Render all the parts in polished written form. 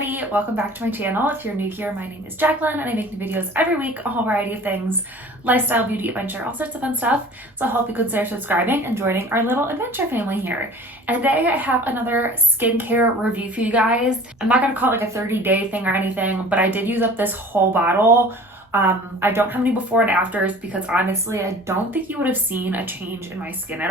everybody, welcome back to my channel. If you're new here, my name is Jacqueline and I make new videos every week, a whole variety of things, lifestyle, beauty, adventure, all sorts of fun stuff. So I hope you consider subscribing and joining our little adventure family here. And today I have another skincare review for you guys. I'm not going to call it like a 30-day thing or anything, but I did use up this whole bottle. I don't have any before and afters because honestly, I don't think you would have seen a change in my skin at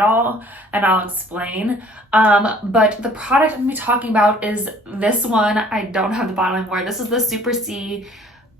all, and I'll explain. But the product I'm going to be talking about is this one. I don't have the bottle anymore. This is the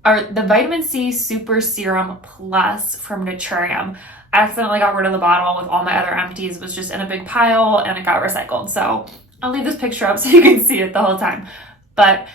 the Vitamin C Super Serum Plus from Naturium. I accidentally got rid of the bottle with all my other empties. It was just in a big pile and it got recycled. So I'll leave this picture up so you can see it the whole time. But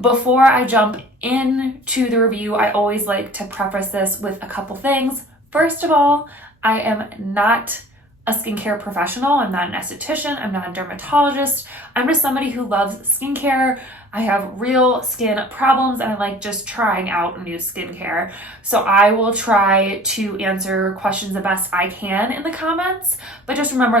before I jump into the review, I always like to preface this with a couple things. First of all, I am not a skincare professional. I'm not an esthetician. I'm not a dermatologist. I'm just somebody who loves skincare. I have real skin problems and I like just trying out new skincare. So I will try to answer questions the best I can in the comments, but just remember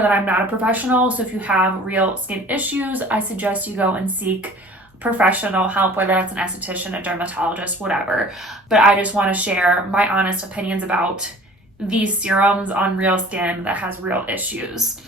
that I'm not a professional. So if you have real skin issues, I suggest you go and seek professional help, whether that's an esthetician, a dermatologist, whatever. But I just want to share my honest opinions about these serums on real skin that has real issues.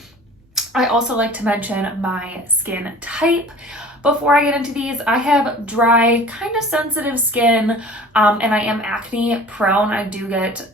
I also like to mention my skin type. Before I get into these, I have dry, kind of sensitive skin, and I am acne prone. I do get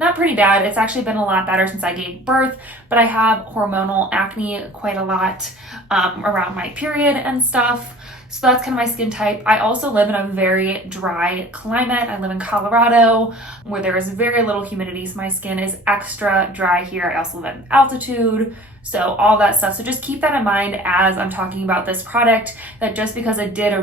not pretty bad. It's actually been a lot better since I gave birth, but I have hormonal acne quite a lot around my period and stuff. So that's kind of my skin type. I also live in a very dry climate. I live in Colorado where there is very little humidity, so my skin is extra dry here. I also live in altitude, so all that stuff. So just keep that in mind as I'm talking about this product, that just because it did or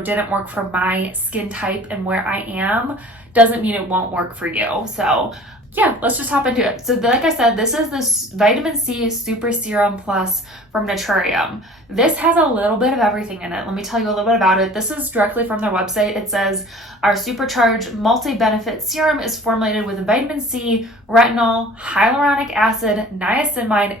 didn't work for my skin type and where I am doesn't mean it won't work for you. So yeah, let's just hop into it. So like I said, this is the Vitamin C Super Serum Plus from Naturium. This has a little bit of everything in it. Let me tell you a little bit about it. This is directly from their website. It says, our supercharged multi-benefit serum is formulated with vitamin C, retinol, hyaluronic acid, niacinamide,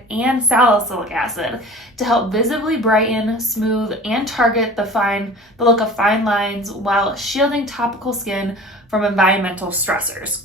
and salicylic acid to help visibly brighten, smooth, and target the look of fine lines while shielding topical skin from environmental stressors.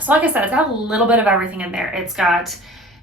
So like I said, it's got a little bit of everything in there. It's got,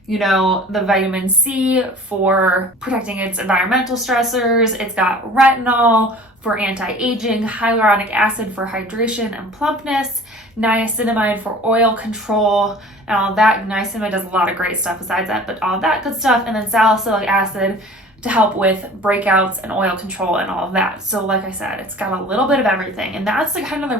the vitamin C for protecting its environmental stressors. It's got retinol for anti-aging, hyaluronic acid for hydration and plumpness, niacinamide for oil control, and all that. Niacinamide does a lot of great stuff besides that, but all that good stuff. And then salicylic acid to help with breakouts and oil control and all of that. So like I said, it's got a little bit of everything. And that's kind of the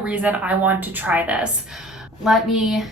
reason I wanted to try this. Let me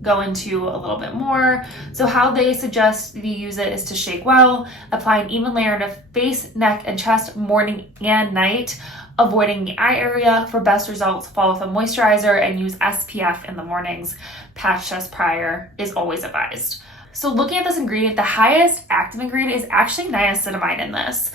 go into a little bit more. So how they suggest you use it is to shake well, apply an even layer to face, neck, and chest morning and night, avoiding the eye area. For best results, follow with a moisturizer and use SPF in the mornings. Patch test prior is always advised. So looking at this ingredient, the highest active ingredient is actually niacinamide in this.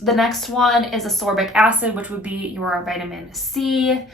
The next one is ascorbic acid, which would be your vitamin C,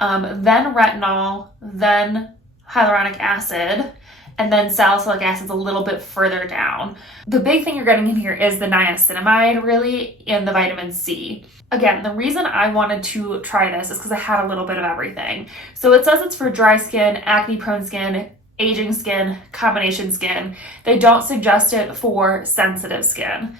then retinol, then hyaluronic acid, and then salicylic acid is a little bit further down. The big thing you're getting in here is the niacinamide, really, and the vitamin C. Again, the reason I wanted to try this is because I had a little bit of everything. So it says it's for dry skin, acne-prone skin, aging skin, combination skin. They don't suggest it for sensitive skin.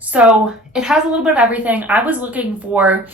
So it has a little bit of everything. I was looking for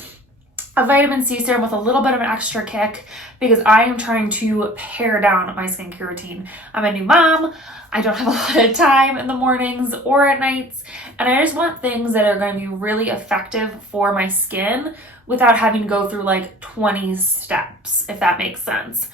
a vitamin C serum with a little bit of an extra kick because I am trying to pare down my skincare routine. I'm a new mom. I don't have a lot of time in the mornings or at nights, and I just want things that are going to be really effective for my skin without having to go through like 20 steps, if that makes sense.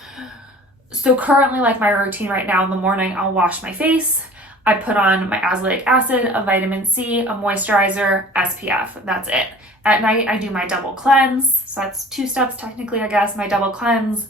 So currently, like my routine right now in the morning, I'll wash my face. I put on my azelaic acid, a vitamin C, a moisturizer, SPF. That's it. At night, I do my double cleanse. So that's 2 steps technically, I guess. My double cleanse,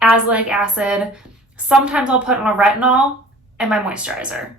azelaic acid. Sometimes I'll put on a retinol and my moisturizer.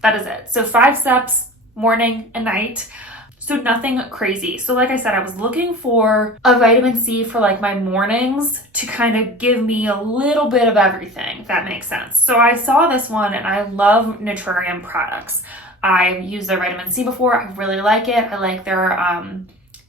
That is it. So 5 steps, morning and night. So nothing crazy. So like I said, I was looking for a vitamin C for like my mornings to kind of give me a little bit of everything, if that makes sense. So I saw this one and I love Naturium products. I've used their vitamin C before. I really like it. I like their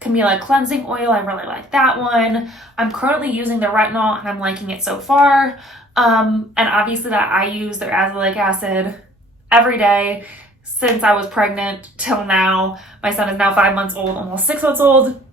Camellia cleansing oil, I really like that one. I'm currently using the retinol and I'm liking it so far. And obviously that I use their azelaic acid every day since I was pregnant till now. My son is now 5 months old, almost 6 months old,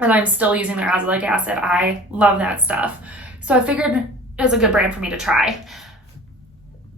and I'm still using their azelaic acid. I love that stuff. So I figured it was a good brand for me to try.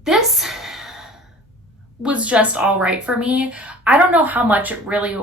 This was just all right for me. I don't know how much it really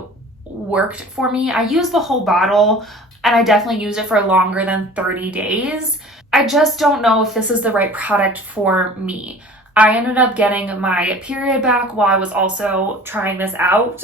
worked for me. I used the whole bottle and I definitely used it for longer than 30 days. I just don't know if this is the right product for me. I ended up getting my period back while I was also trying this out.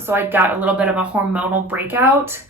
So I got a little bit of a hormonal breakout.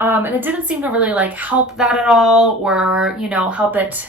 And it didn't seem to really like help that at all, or, you know, help it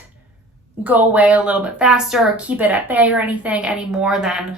go away a little bit faster or keep it at bay or anything any more than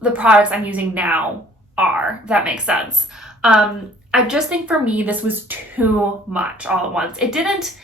the products I'm using now are, if that makes sense. I just think for me, this was too much all at once. It didn't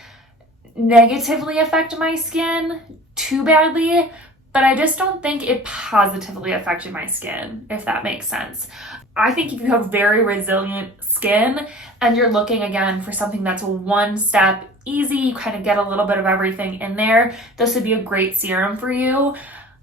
negatively affect my skin too badly, but I just don't think it positively affected my skin, if that makes sense. I think if you have very resilient skin and you're looking again for something that's one step easy, you kind of get a little bit of everything in there, this would be a great serum for you.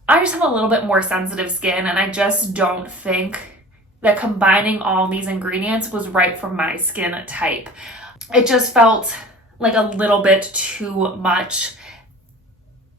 I just have a little bit more sensitive skin, and I just don't think that combining all these ingredients was right for my skin type. It just felt like a little bit too much,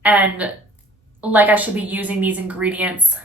and like I should be using these ingredients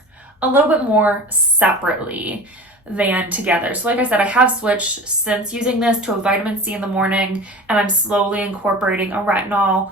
a little bit more separately than together. So like I said, I have switched since using this to a vitamin C in the morning, and I'm slowly incorporating a retinol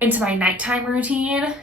into my nighttime routine.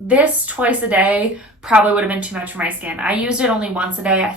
This twice a day probably would have been too much for my skin. I used it only once a day.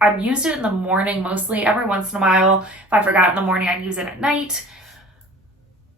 I've used it in the morning mostly. Every once in a while, if I forgot in the morning, I'd use it at night.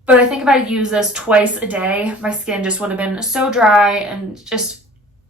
But I think if I used this twice a day, my skin just would have been so dry, and just,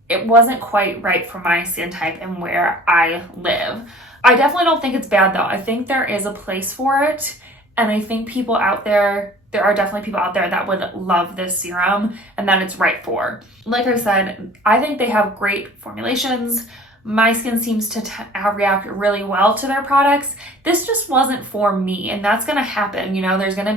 it wasn't quite right for my skin type and where I live. I definitely don't think it's bad though. I think there is a place for it, and I think there are definitely people out there that would love this serum and that it's right for. Like I said, I think they have great formulations. My skin seems to react really well to their products. This just wasn't for me, and that's gonna happen. You know, there's gonna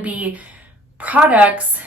be products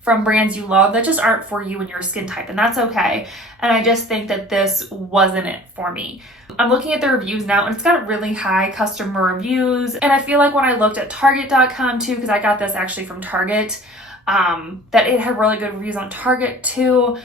from brands you love that just aren't for you and your skin type, and that's okay. And I just think that this wasn't it for me. I'm looking at the reviews now, and it's got really high customer reviews, and I feel like when I looked at Target.com too, because I got this actually from Target, that it had really good reviews on Target too,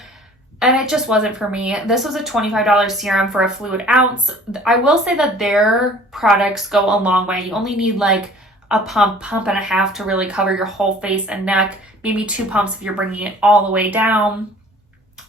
and it just wasn't for me. This was a $25 serum for a fluid ounce. I will say that their products go a long way. You only need like a pump and a half to really cover your whole face and neck, maybe 2 pumps if you're bringing it all the way down,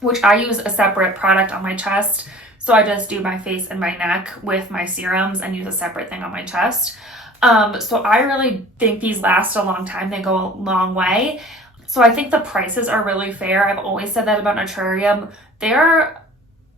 which I use a separate product on my chest. So I just do my face and my neck with my serums and use a separate thing on my chest. So I really think these last a long time. They go a long way. So I think the prices are really fair. I've always said that about Naturium. They're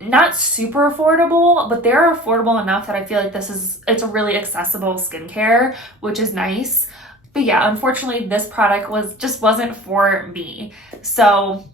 not super affordable, but they're affordable enough that I feel like it's a really accessible skincare, which is nice. But yeah, unfortunately, this product wasn't for me. So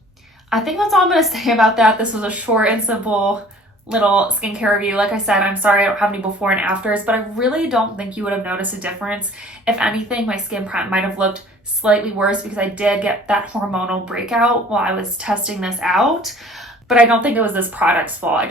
I think that's all I'm going to say about that. This was a short and simple little skincare review. Like I said, I'm sorry I don't have any before and afters, but I really don't think you would have noticed a difference. If anything, my skin might have looked slightly worse because I did get that hormonal breakout while I was testing this out. But I don't think it was this product's fault.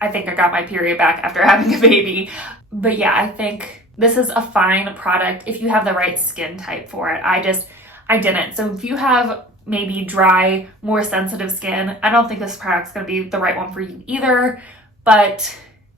I think I got my period back after having a baby. But yeah, I think this is a fine product if you have the right skin type for it. I didn't. So if you have maybe dry, more sensitive skin, I don't think this product's going to be the right one for you either, but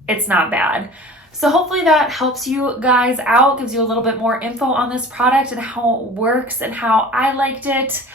it's not bad. So hopefully that helps you guys out, gives you a little bit more info on this product and how it works and how I liked it.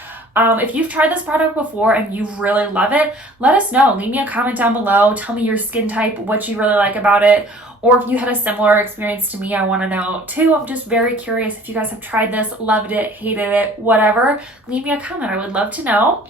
If you've tried this product before and you really love it, let us know. Leave me a comment down below. Tell me your skin type, what you really like about it. Or if you had a similar experience to me, I want to know too. I'm just very curious if you guys have tried this, loved it, hated it, whatever. Leave me a comment. I would love to know.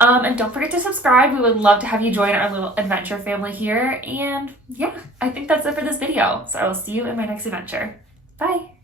And don't forget to subscribe. We would love to have you join our little adventure family here. And yeah, I think that's it for this video. So I will see you in my next adventure. Bye.